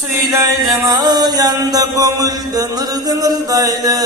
Süyleycana yanda gönülde nırgınırdaydı.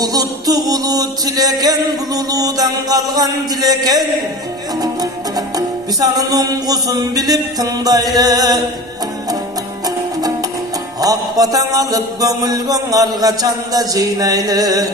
Uluttu ulu tileken, bululudan kalgan dileken. Biz anın ongusun bilip tındaydı. Akbatan alıp gönülgön argaçanda jiynaydı.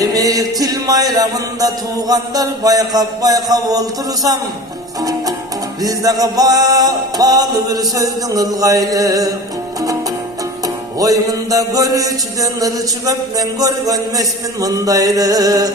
Emek til bayramında tuğanlar bayqap oltursam, bizdagi bağlı bir sözdün ılgaylı. Oymunda görüçüden ırçı köp, men görgönmesmin mındaydı.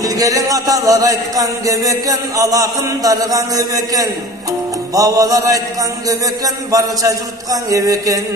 İlgerin atalar aytkan gebeken, alakın dargan ebeken. Babalar aytkan gebeken, barça jurtkan ebeken.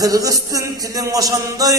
Kırgızstın tilin oşondoy,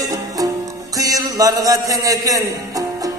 kıyırlarga teң eken.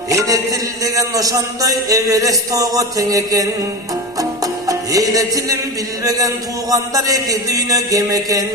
Ene til degen oşondoy, Everest toğu teң eken. Ene tilim bilbegen tuğanдар eki düýnө kem eken.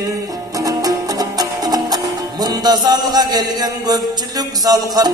Mында залга келген көпчүлүк залкар,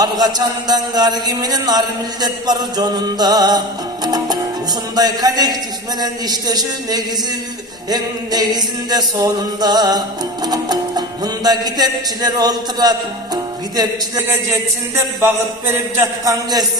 аргачандан арги менен ар милдет бар жонунда. Ушундай коллектив менен иштешүү негизинде сонунда. Мында китепчилер олтурат, китепчилерге жетсин деп багыт берип жаткан кез.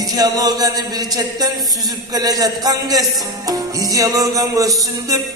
Идеологияны бир четтен сүзүп келе жаткан кез. Идеологияң өссүн деп,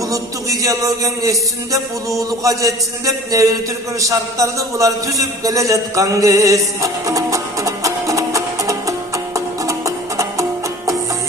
улуттук идеологияң өссүн деп, улуулукка жетсин деп, небир түркүн шарттарды булар түзүп келе жаткан кез.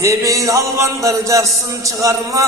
Эми албандар жазсын чыгарма,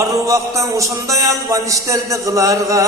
ар убактан ушундай албан иштерди кыларга.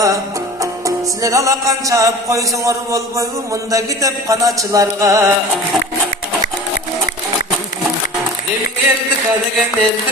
Силер алакан чаап койсоңор болбойбу мында китепканачыларга. Эмгердик адегендерди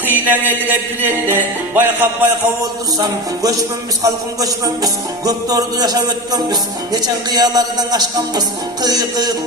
кыйлаң элге бирелде, байкап олтурсам, көчмөнбүз калкым көчмөнбүз, көптөрдү жашап өткөнбүз, нечен кыялардан ашканбыз, кый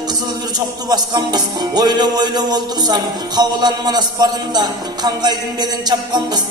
кызыл бир чокту басканбыз. Ойлоп олтурсам, Кабылан Манас барында каңгайдын белин чапканбыз,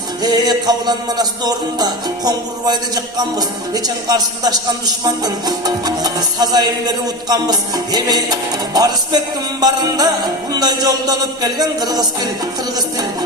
Кабылан Манас доорунда Коңгурбайды жыкканбыз, нечен каршылашкан душмандын сазайын берип утканбыз. Эми Барысбектин барында мындай жолдонуп келген кыргыз тил,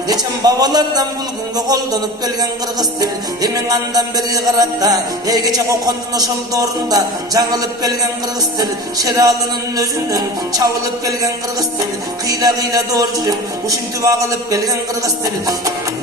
нечен бабалардан бул күнгө колдонуп келген кыргыз тил. Эми андан бери карата, кече Кокондун ошол доорунда жаңылып келген кыргыз тил, Шералынын өзүнөн чабылып келген кыргыз тил, кыйла доор жүрүп ушинтип агылып келген кыргыз тил.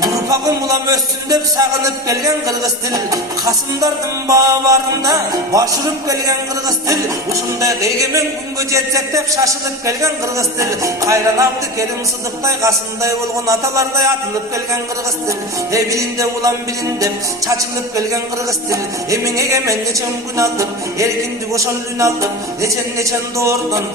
Урпагым улам өссүн деп сагынып келген кыргыз тил, Касымдардын баарында башырып келген кыргыз тил, ушундай эгемен күнгө жетсек деп шашылып келген кыргыз тил. Кайран Абдыкерим Сыдыктай Касымдай болгон аталардай атылып келген кыргыз тил. Билинде улам билин деп чачылып келген кыргыз тил. Эмиң эгемен нечен күн алып, эркиндик ошол үн алып, нечен доордон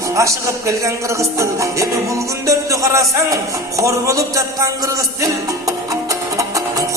ашыгып келген кыргыз тил. Эми бул күндөрдү карасаң, кор болуп жаткан кыргыз тил.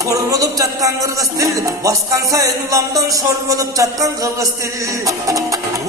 Кор болуп жаткан кыргыз тил, баскан сайын уламдан шор болуп жаткан кыргыз тил.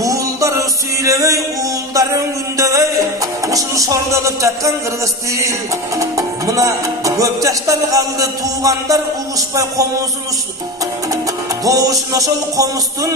Уулдар сүйлөбөй, уулдарын күндөбөй, ушул шордолуп жаткан кыргыз тил. Мына көп жаштар калды, туугандар угушпай комусун доошун ошол комустун.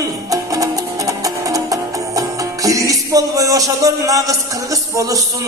Киргиз болбой ошолор нагыз кыргыз болушсун.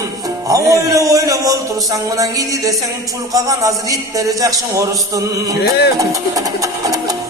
Ойлоп олтурсаң, мына киди десең чулкаган азыр иттери жакшың орустун.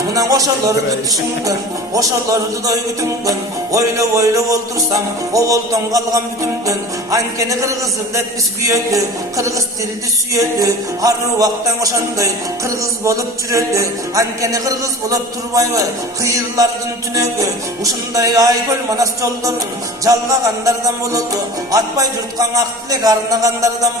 Мына ошолорду түшүнгөн, ошолорду дой күтүнгөн, ойлоп олтурсам, оболтон калган бүтүнгөн. Анткени кыргыз деп биз күйөдү, кыргыз тилди сүйөдү, ар убактан ошондой кыргыз болуп жүрөдү. Анткени кыргыз болуп турбайбы, кыйырлардын түнөгү, ушундай Айкөл Манас жолдорун жалгагандардан бололу, атпай журткан ак тилек арнагандардан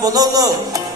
бололу.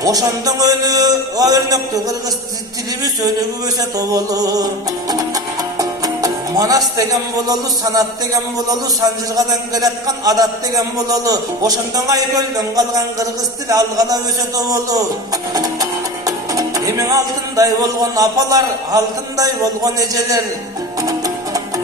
Ошондон өрнөктүү кыргыз тилибиз өнүгүбөсө тоболу. Манас деген бололу, санат деген бололу, санжыргадан келаткан адат деген бололу. Ошондон Айкөлдөн калган кыргыз тил алгала өсө тоболу. Эмиң алтындай болгон апалар, алтындай болгон эжелер,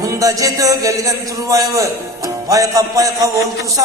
мында жетөө келген турбайбы? Байкап олтурса